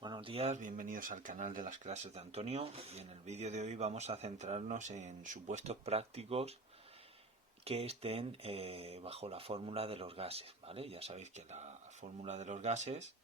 Buenos días, bienvenidos al canal de las clases de Antonio, y en el vídeo de hoy vamos a centrarnos en supuestos prácticos que estén bajo la fórmula de los gases, ¿vale? Ya sabéis que la fórmula de los gases,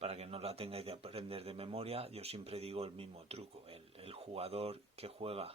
para que no la tengáis de aprender de memoria, yo siempre digo el mismo truco. El jugador que juega,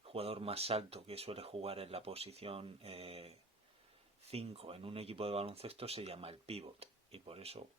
el jugador más alto que suele jugar en la posición 5 en un equipo de baloncesto se llama el pívot, y por eso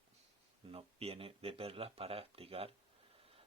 nos viene de perlas para explicar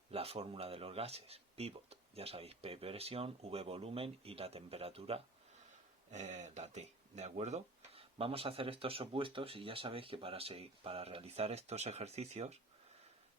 la fórmula de los gases. Pivot, ya sabéis, P presión, V volumen y la temperatura, la T, ¿de acuerdo? Vamos a hacer estos supuestos y ya sabéis que para realizar estos ejercicios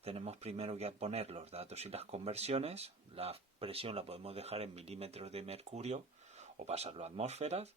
tenemos primero que poner los datos y las conversiones. La presión la podemos dejar en milímetros de mercurio o pasarlo a atmósferas,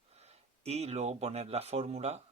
y luego poner la fórmula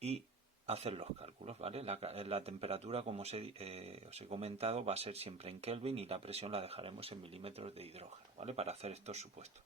y hacer los cálculos, ¿vale? La temperatura, como os he comentado, va a ser siempre en Kelvin, y la presión la dejaremos en milímetros de hidrógeno, ¿vale? Para hacer estos supuestos,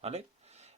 ¿vale?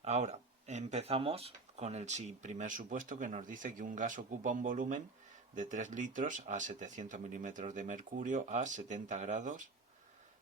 Ahora, empezamos con el primer supuesto, que nos dice que un gas ocupa un volumen de 3 litros a 700 milímetros de mercurio a 70 grados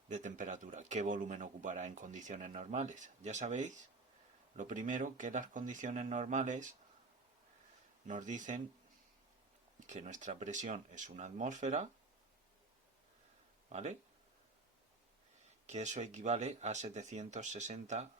de temperatura. ¿Qué volumen ocupará en condiciones normales? Ya sabéis, lo primero, que las condiciones normales nos dicen que nuestra presión es una atmósfera, ¿vale? Que eso equivale a 760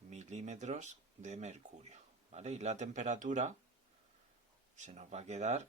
milímetros de mercurio, ¿vale? Y la temperatura se nos va a quedar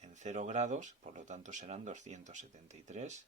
en 0 grados, por lo tanto serán 273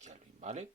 Kelvin, ¿vale?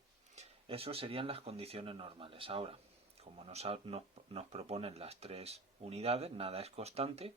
Eso serían las condiciones normales. Ahora, como nos proponen las tres unidades, nada es constante,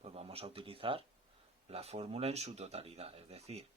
pues vamos a utilizar la fórmula en su totalidad, es decir,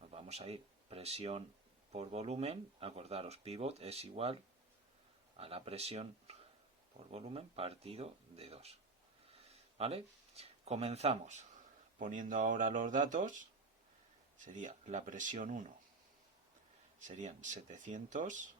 nos vamos a ir presión por volumen. Acordaros, pivot es igual a la presión por volumen partido de 2, ¿vale? Comenzamos poniendo ahora los datos. Sería la presión 1, serían 700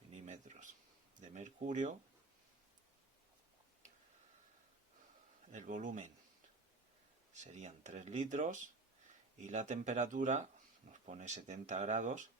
milímetros de mercurio. El volumen serían 3 litros y la temperatura nos pone 70 grados,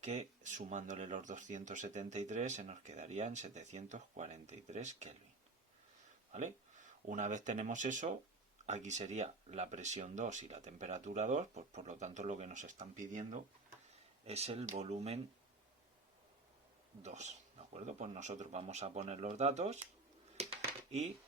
que sumándole los 273 se nos quedaría en 743 Kelvin, ¿vale? Una vez tenemos eso, aquí sería la presión 2 y la temperatura 2, pues por lo tanto lo que nos están pidiendo es el volumen 2, ¿de acuerdo? Pues nosotros vamos a poner los datos y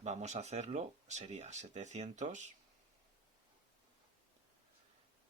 vamos a hacerlo. Sería 700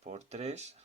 por 3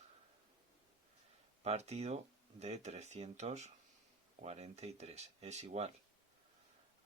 partido de 343 es igual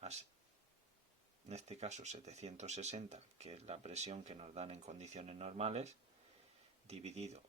a, en este caso, 760, que es la presión que nos dan en condiciones normales, dividido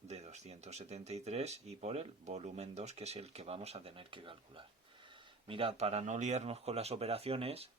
de 273 y por el volumen 2, que es el que vamos a tener que calcular. Mirad, para no liarnos con las operaciones,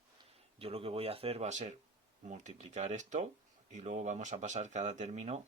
yo lo que voy a hacer va a ser multiplicar esto y luego vamos a pasar cada término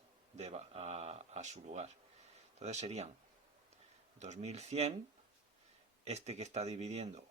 a su lugar. Entonces serían 2100, este que está dividiendo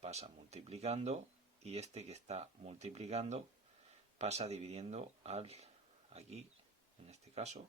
pasa multiplicando, y este que está multiplicando pasa dividiendo aquí, en este caso,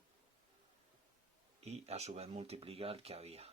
y a su vez multiplica el que había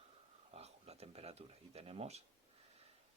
abajo, la temperatura, y tenemos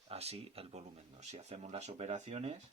así el volumen 2. Si hacemos las operaciones,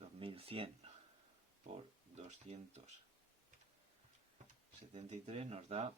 2100 por 273 nos da,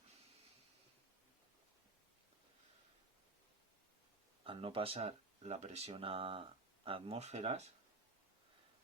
al no pasar la presión a atmósferas,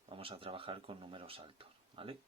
vamos a trabajar con números altos, ¿vale?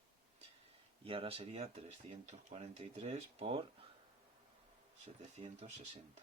Y ahora sería 343 por 760,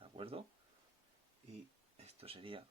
¿de acuerdo? Y esto sería,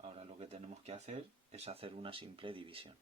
ahora lo que tenemos que hacer es hacer una simple división.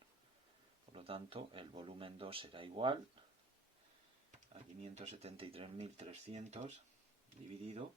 Por lo tanto, el volumen 2 será igual a 573.300 dividido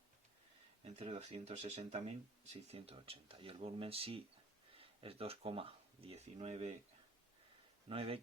entre 260.680, y el volumen sí es 2,199,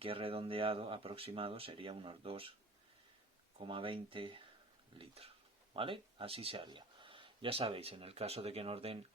que redondeado, aproximado, sería unos 2,20 litros, ¿vale? Así se haría. Ya sabéis, en el caso de que nos den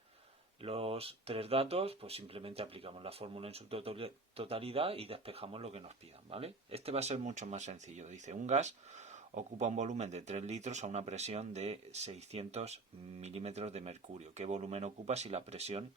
los tres datos, pues simplemente aplicamos la fórmula en su totalidad y despejamos lo que nos pidan, ¿vale? Este va a ser mucho más sencillo. Dice, un gas ocupa un volumen de 3 litros a una presión de 600 milímetros de mercurio. ¿Qué volumen ocupa si la presión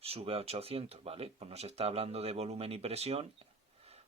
sube a 800? ¿Vale? Pues nos está hablando de volumen y presión,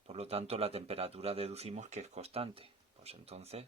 por lo tanto la temperatura deducimos que es constante. Pues entonces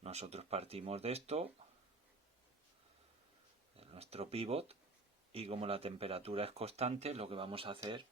nosotros partimos de esto, de nuestro pivot, y como la temperatura es constante, lo que vamos a hacer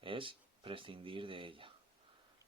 es prescindir de ella.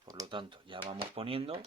Por lo tanto, ya vamos poniendo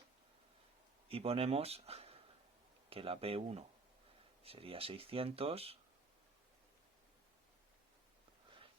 y ponemos que la P1 sería 600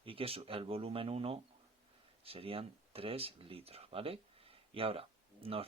y que el volumen 1 serían 3 litros, ¿vale? Y ahora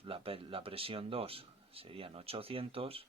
la presión 2 serían 800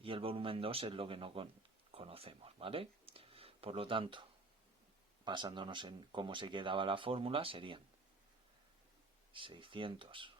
y el volumen 2 es lo que no conocemos, ¿vale? Por lo tanto, basándonos en cómo se quedaba la fórmula, serían 600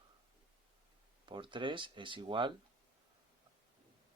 por 3 es igual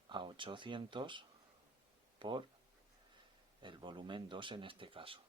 a 800 por el volumen 2 en este caso.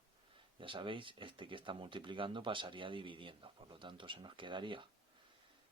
Ya sabéis, este que está multiplicando pasaría dividiendo, por lo tanto se nos quedaría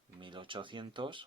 1800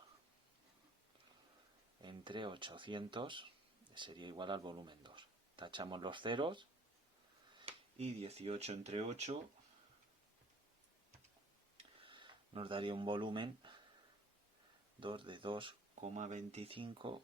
entre 800 sería igual al volumen 2. Tachamos los ceros y 18 entre 8 nos daría un volumen 2 de 2,25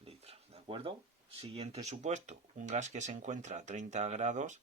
litros, ¿de acuerdo? Siguiente supuesto, un gas que se encuentra a 30 grados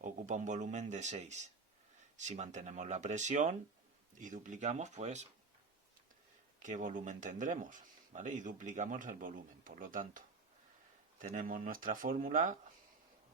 ocupa un volumen de 6. Si mantenemos la presión y duplicamos, pues, ¿qué volumen tendremos? ¿Vale? Y duplicamos el volumen, por lo tanto, tenemos nuestra fórmula,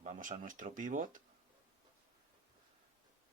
vamos a nuestro pivot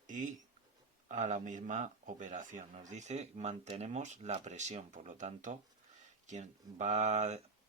y a la misma operación. Nos dice mantenemos la presión, por lo tanto,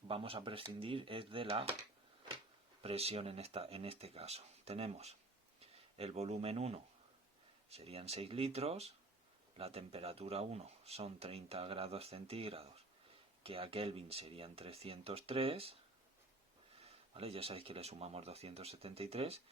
vamos a prescindir es de la presión en este caso. Tenemos el volumen 1 serían 6 litros, la temperatura 1 son 30 grados centígrados, que a Kelvin serían 303, ¿vale? Ya sabéis que le sumamos 273,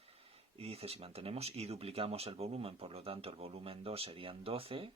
y dice si mantenemos y duplicamos el volumen, por lo tanto el volumen 2 serían 12,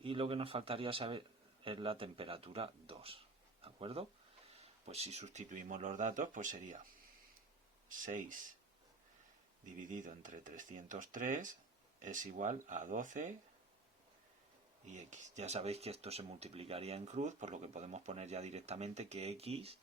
y lo que nos faltaría saber es la temperatura 2, ¿de acuerdo? Pues si sustituimos los datos, pues sería 6 dividido entre 303 es igual a 12 y x. Ya sabéis que esto se multiplicaría en cruz, por lo que podemos poner ya directamente que x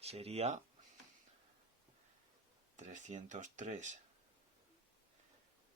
sería 303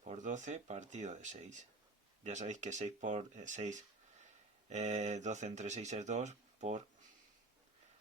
por 12 partido de 6. Ya sabéis que 6 por 6, 12 entre 6 es 2, por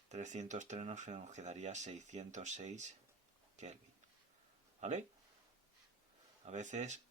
303 nos quedaría 606 Kelvin. ¿Vale? A veces,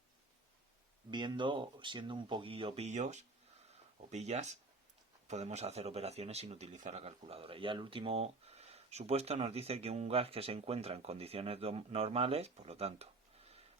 siendo un poquillo pillos o pillas, podemos hacer operaciones sin utilizar la calculadora. Ya el último supuesto nos dice que un gas que se encuentra en condiciones normales, por lo tanto,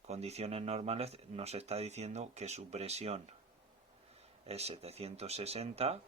condiciones normales nos está diciendo que su presión es 760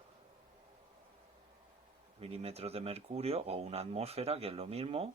milímetros de mercurio o una atmósfera, que es lo mismo,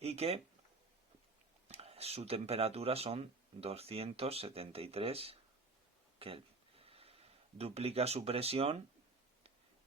y que su temperatura son 273 Kelvin. Duplica su presión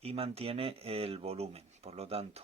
y mantiene el volumen. Por lo tanto,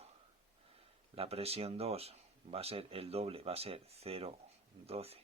la presión 2 va a ser el doble, va a ser 0,12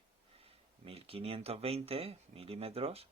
1520 milímetros,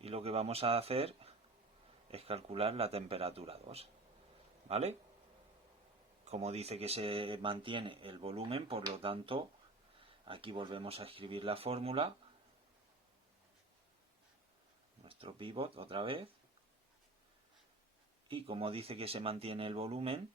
y lo que vamos a hacer es calcular la temperatura 2, ¿vale? Como dice que se mantiene el volumen, por lo tanto, aquí volvemos a escribir la fórmula, nuestro pivot otra vez, y como dice que se mantiene el volumen,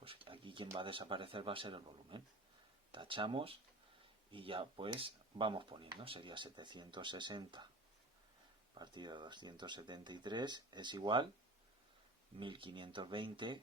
pues aquí quien va a desaparecer va a ser el volumen. Tachamos y ya pues vamos poniendo, sería 760 partido de 273 es igual 1520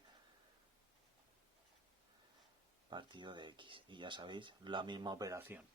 partido de x, y ya sabéis la misma operación,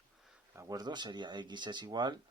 ¿de acuerdo? Sería x es igual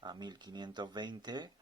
a 1520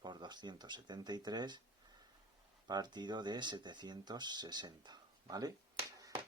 por 273 partido de 760, ¿vale?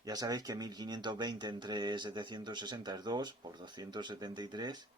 Ya sabéis que 1520 entre 760 es 2 por 273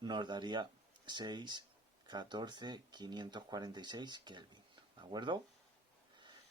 nos daría 6, 14, 546 Kelvin, ¿de acuerdo?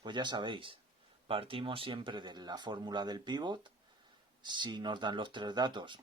Pues ya sabéis, partimos siempre de la fórmula del pivot. Si nos dan los tres datos,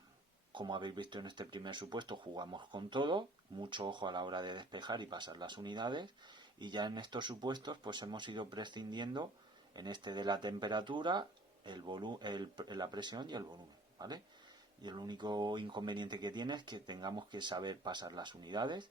como habéis visto en este primer supuesto, jugamos con todo, mucho ojo a la hora de despejar y pasar las unidades, y ya en estos supuestos pues hemos ido prescindiendo en este de la temperatura, la presión y el volumen, ¿vale? Y el único inconveniente que tiene es que tengamos que saber pasar las unidades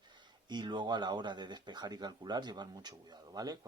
y luego a la hora de despejar y calcular llevar mucho cuidado, ¿vale?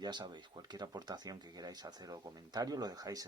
Ya sabéis, cualquier aportación que queráis hacer o comentario lo dejáis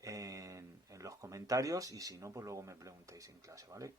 en los comentarios, y si no, pues luego me preguntéis en clase, ¿vale?